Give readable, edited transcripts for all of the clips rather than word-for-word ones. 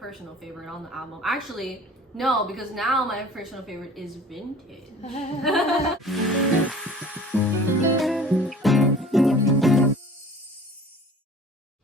personal favorite on the album. Actually, no, because now my personal favorite is Vintage.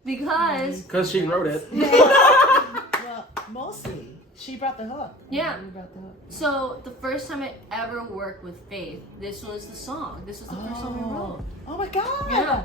Because she wrote it. Well, mostly. She brought the hook. Yeah. You brought the hook. So the first time I ever worked with Faith, this was the song. This was the first song we wrote. Oh my god. Yeah.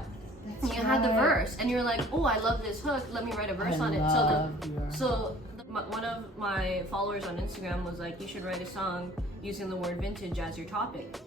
That's You had the verse, and you're like, "Oh, I love this hook. Let me write a verse on it." One of my followers on Instagram was like, "You should write a song using the word vintage as your topic."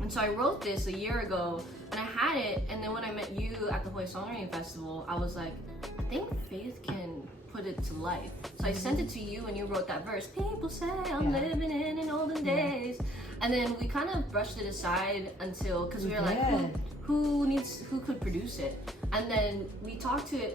And so I wrote this a year ago, and I had it. And then when I met you at the Hawaii Songwriting Festival, I was like, "I think Faith can put it to life." So I sent it to you, and you wrote that verse. People say I'm living in an olden days, and then we kind of brushed it aside until because we were like, who could produce it? And then we talked to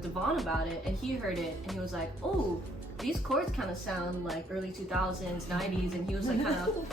Devon about it, and he heard it, and he was like, "Oh, these chords kind of sound like early 2000s, 90s," and he was like, kind of.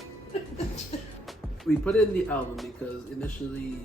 We put it in the album because initially,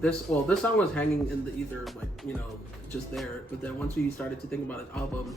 this song was hanging in the ether, like, you know, just there. But then once we started to think about an album,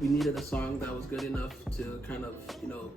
we needed a song that was good enough to kind of, you know,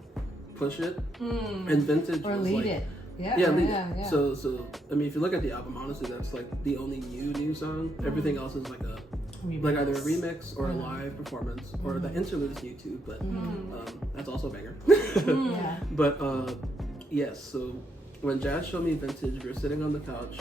push it. And Vintage or was lead like, it. Yeah, lead it. So I mean, if you look at the album, honestly, that's like the only new song. Everything else is like a like either a remix or a live performance, or the interlude is new too, but that's also a banger. But yes, so when Jazz showed me Vintage, we were sitting on the couch,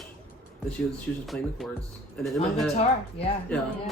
and she was just playing the chords, and then in my head, guitar,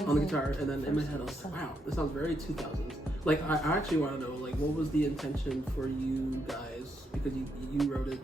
on the guitar, and then in my head I was like, wow, this sounds very 2000s. Like I actually want to know, like, what was the intention for you guys, because you wrote it,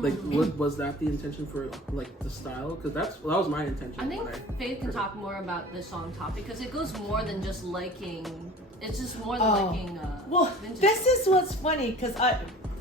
like what was that the intention for, like, the style? Because that was my intention. I think Faith can talk more about this song topic, because it goes more than just liking. It's just more than liking. Vintage. This is what's funny, because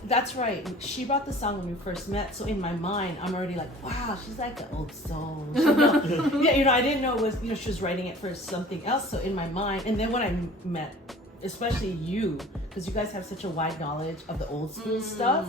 that's right. She brought the song when we first met, so in my mind, I'm already like, wow, she's like an old soul. I didn't know it was, she was writing it for something else. So in my mind, and then when I met, especially you, because you guys have such a wide knowledge of the old school stuff,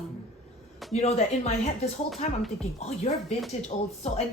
that in my head, this whole time I'm thinking, oh, you're vintage old soul, and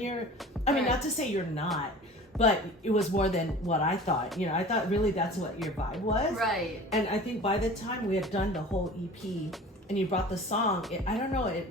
not to say you're not, but it was more than what I thought. I thought really that's what your vibe was. Right. And I think by the time we had done the whole EP, and you brought the song, I don't know, it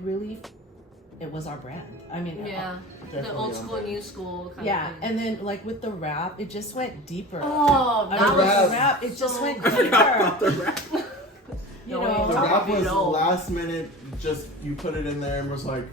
was our brand. I mean, the old school, new school kind of thing. And then like with the rap, it just went deeper. Oh, that was the rap. It just went I forgot about the rap. The rap was last minute. Just you put it in there and was like,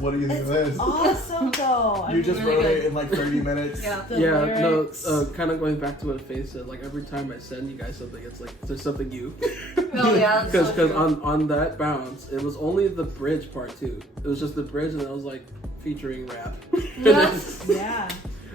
what do you think of this? Awesome though. You just wrote it in like 30 minutes. Kind of going back to what Faith said, like every time I send you guys something, it's like there's something new. Because on that bounce, it was only the bridge part too. It was just the bridge, and I was like featuring rap. Yes.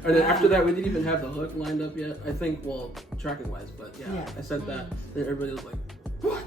And then after that, we didn't even have the hook lined up yet. I think, well, tracking wise, but I said that, and everybody was like, "What?"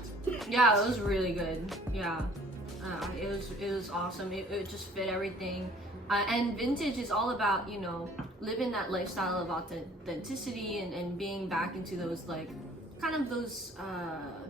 Yeah, it was really good. Yeah, it was awesome. It just fit everything. And Vintage is all about, living that lifestyle of authenticity and being back into those, like, kind of those,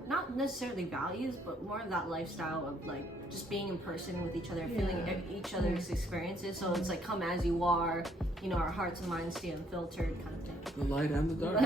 not necessarily values, but more of that lifestyle of, like, just being in person with each other, feeling each other's experiences. So it's like, come as you are, our hearts and minds stay unfiltered kind of thing. The light and the dark.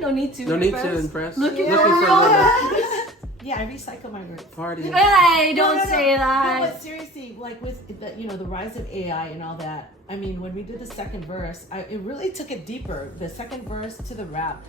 No need to impress. Looking for love. Yeah, I recycle my words. Party. Hey, don't say that. No, but seriously, like with the rise of AI and all that. I mean, when we did the second verse, it really took it deeper. The second verse to the rap,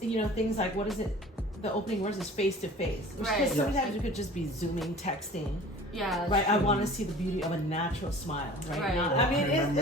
things like, what is it? The opening words is face to face. Because sometimes you could just be zooming, texting. Yeah. Right. I want to see the beauty of a natural smile. Right. Now. I mean, it's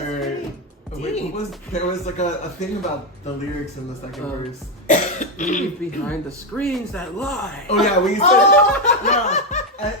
really deep. There was like a thing about the lyrics in the second verse. Leave behind the screens that lie. Oh yeah, we said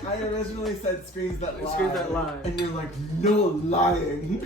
I originally said screens that lie. Screens that lie. And you're like, no lying.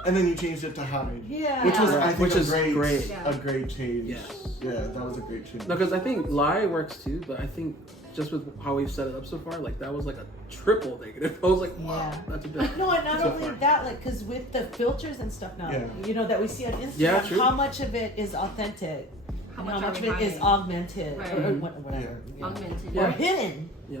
And then you changed it to hide. Yeah. Which was I think great. A great change. Yes. Yeah, that was a great change. No, because I think lie works too, but I think just with how we've set it up so far, like that was like a triple negative. I was like, wow, that's a bit. No, and not only that, like, because with the filters and stuff now, that we see on Instagram, how much of it is authentic, how much of it is augmented, or whatever, augmented, or hidden. Yeah.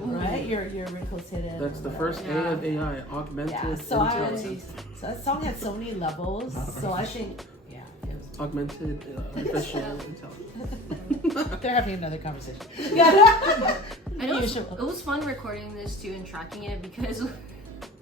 Right, your wrinkles hidden. That's the first A of AI, augmented. Yeah. So that song had so many levels. So I think, augmented artificial intelligence. they're having another conversation. Yeah. I know it was fun recording this too and tracking it because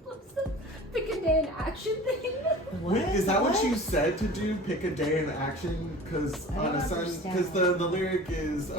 what's the pick a day in action thing? Wait, is that what you said to do? Pick a day in action? Because the lyric is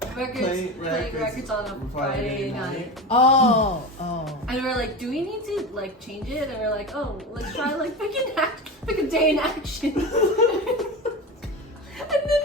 playing records on a Friday night. Oh. And we're like, do we need to like change it? And we're like, oh, let's try like pick a day in action. And then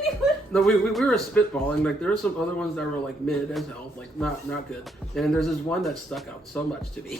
no, we were spitballing. Like there were some other ones that were like mid as hell, like not good. And there's this one that stuck out so much to me.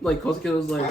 Like Kosuke was like,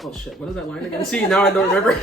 oh shit, what is that line again? See, now I don't remember.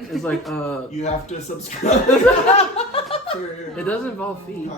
It's like you have to subscribe. It does involve feet.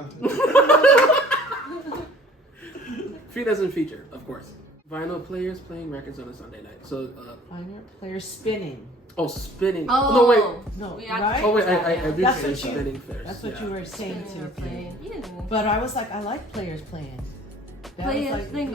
Feet doesn't feature, of course. Vinyl players playing records on a Sunday night. So vinyl players spinning. Oh, spinning. Oh no, wait. No, right? Oh wait, I do that's say spinning first. That's what you were saying too. Yeah. But I was like, I like players playing. Players play.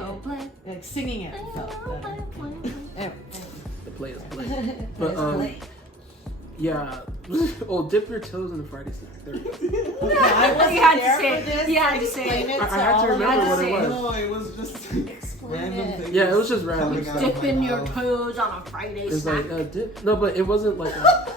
Like singing it felt better. The players play. But yeah. Oh, dip your toes in the Friday snack. There we go. I wasn't there for this. You had to say it. I had to remember what it was. No, it was just random things. Yeah, it was just random. Dipping your toes on a Friday snack. It's like dip. No, but it wasn't like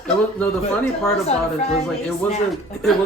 the funny part about it was like it wasn't like it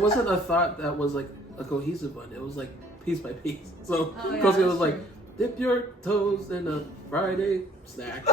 wasn't a thought that was like a cohesive one. It was like piece by piece. So because it was like dip your toes in a Friday snack.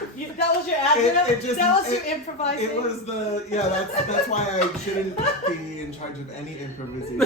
That was your acronym? That was your improvising? It was that's why I shouldn't be in charge of any improvisation.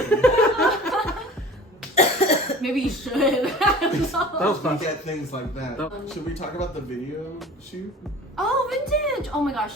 Maybe you should. That was fun. We get things like that. Should we talk about the video shoot? Oh, vintage! Oh my gosh.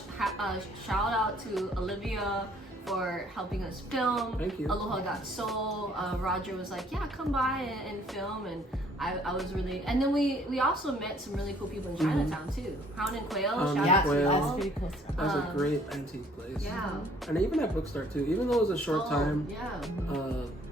Shout out to Olivia for helping us film. Thank you. Aloha Got Soul. Roger was like, yeah, come by and film. And I was really, and then we also met some really cool people in Chinatown too. Hound and Quail, shout out to that's y'all. pretty cool. That's a great antique place. Yeah. And even at Bookstore too. Even though it was a short time. Yeah.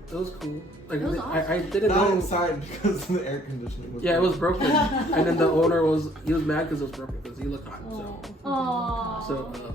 It was cool. Like It was awesome. I didn't Not know inside because the air conditioning was it was broken. And then the owner was mad because it was broken because he looked hot. So Aww. so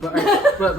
but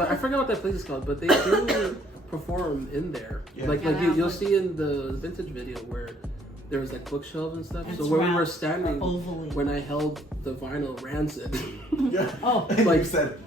I forgot what that place is called. But they do perform in there. Yeah. Like you'll see in the vintage video where there was like bookshelf and stuff. It's so where we were round, standing ovally. when I held the vinyl Rancid. Yeah. Oh. And Like- you said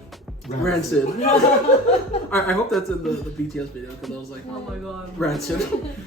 Rancid. I hope that's in the BTS video because I was like, Oh my god. Rancid.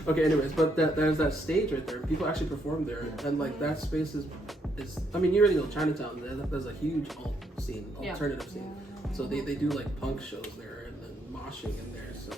Okay, anyways, but there's that stage right there. People actually perform there, and like that space is I mean, you already know Chinatown. There's a huge alternative scene. So they do like punk shows there and then moshing in there. So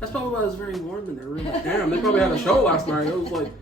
that's probably why it was very warm in there. We were like, damn, they probably had a show last night. It was like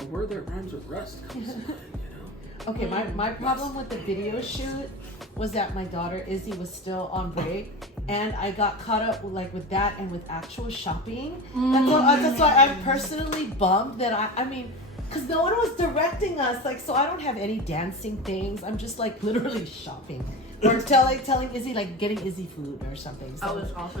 a word that rhymes with rest comes to mind, you know. Okay, my problem with the video shoot was that my daughter Izzy was still on break, and I got caught up with that and with actual shopping. That's why I'm personally bummed that I mean, because no one was directing us, like, so I don't have any dancing things. I'm just like literally shopping or telling Izzy, like getting Izzy food or something. So, I was also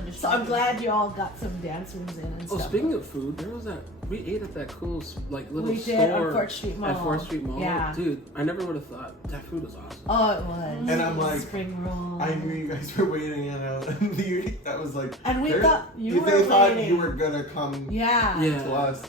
just. so I'm glad you all got some dance rooms in and stuff. Oh, speaking of food, there was we ate at that cool like little We store did on 4th Street Mall. at 4th Street Mall. Yeah. Dude, I never would have thought that food was awesome. Oh, it was. And I'm like, spring roll. I knew you guys were waiting it out. And that was like, And we thought you they were thought waiting. you were gonna come Yeah. to us.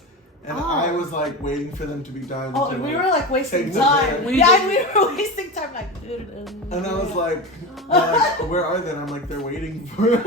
And I was like waiting for them to be done. Oh, to, and we like, were like wasting take the time. bit. Yeah, we were wasting time. Like, And I was like, where are they? And I'm like, they're waiting for us.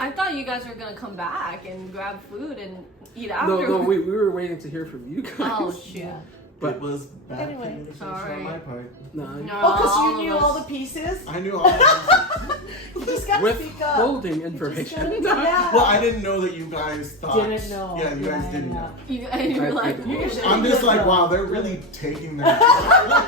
I thought you guys were gonna come back and grab food and eat after. No, we were waiting to hear from you guys. Oh shoot. Yeah. But it was bad Anyway. communication Sorry. on my part. no. Oh, because you knew all the pieces? I knew all of You just got to speak up. Withholding information. Yeah. Well, I didn't know that you guys thought. Didn't know. Yeah, you guys didn't know. And you were I like, didn't. I'm just like, wow, they're really taking their time.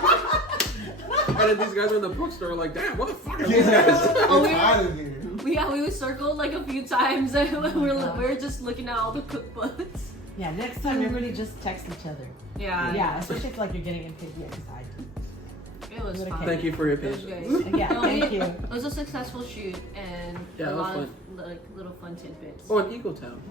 And then these guys are in the bookstore like, damn, what the fuck are these Yeah, guys? Oh, it's out of here. we circled like a few times and we were just looking at all the cookbooks. Yeah, next time everybody just text each other. Yeah. Yeah, especially if like you're getting impatient because I do. It was Okay. fun. Thank you for your It was patience. great. Yeah, thank you. It was a successful shoot and Yeah, a it was lot fun. of like little fun tidbits. Oh, in Eco Town.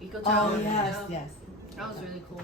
Eco Oh, Town. yes, yeah. yes. That was really cool.